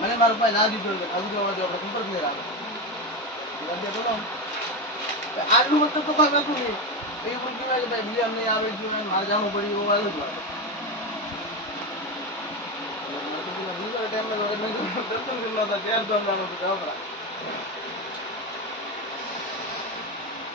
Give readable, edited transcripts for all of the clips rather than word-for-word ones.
મને મારો ભાઈ ના દીધો આજુ આપણે સંપર્ક નહીં રાખો બોલો આટલું મતલબ તો કોઈ હતું નહીં એ પણ કહેવાય કે ભાઈ બીજા અમને આવે ગયું મારે જવું પડ્યું એવું આવ્યું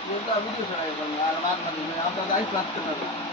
બોલતા બીજું સડાય પણ યાર વાત નથી આવતા આઈસ વાત કરતા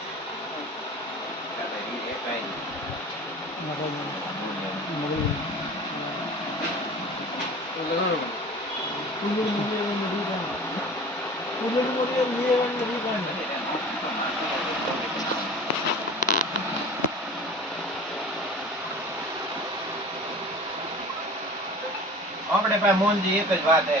આપણે ભાઈ મોહનજી એક જ વાત હે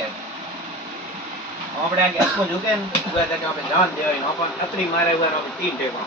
આપણે આગે આખો ઝુકે ને ઉગા કે આપણે જાન દેવાય આપણે છત્રી મારે ઉગા આપણે તીન ટેકો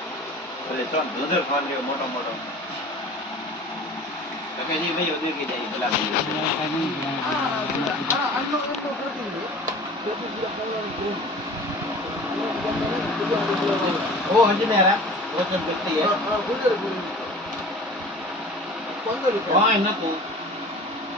એટલે ચો ધોધર ફોન રહ્યો મોટો મોટો તો કે જી ભાઈ ઉધી કે જાય ભલા આટલો એટલો પ્રતિ ઓ હંજનેરા ઓચમ વ્યક્તિ હે કોઈ નતું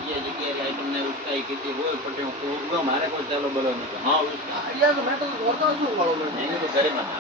ये जगह आई तुमने उसका ही किसी वो पटे को हमारे को चलो बोलो नहीं हां उसका यार तो मैं तो और का શું વાળો नहीं तो करे बना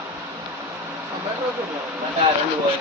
मैं तो बता रंग वो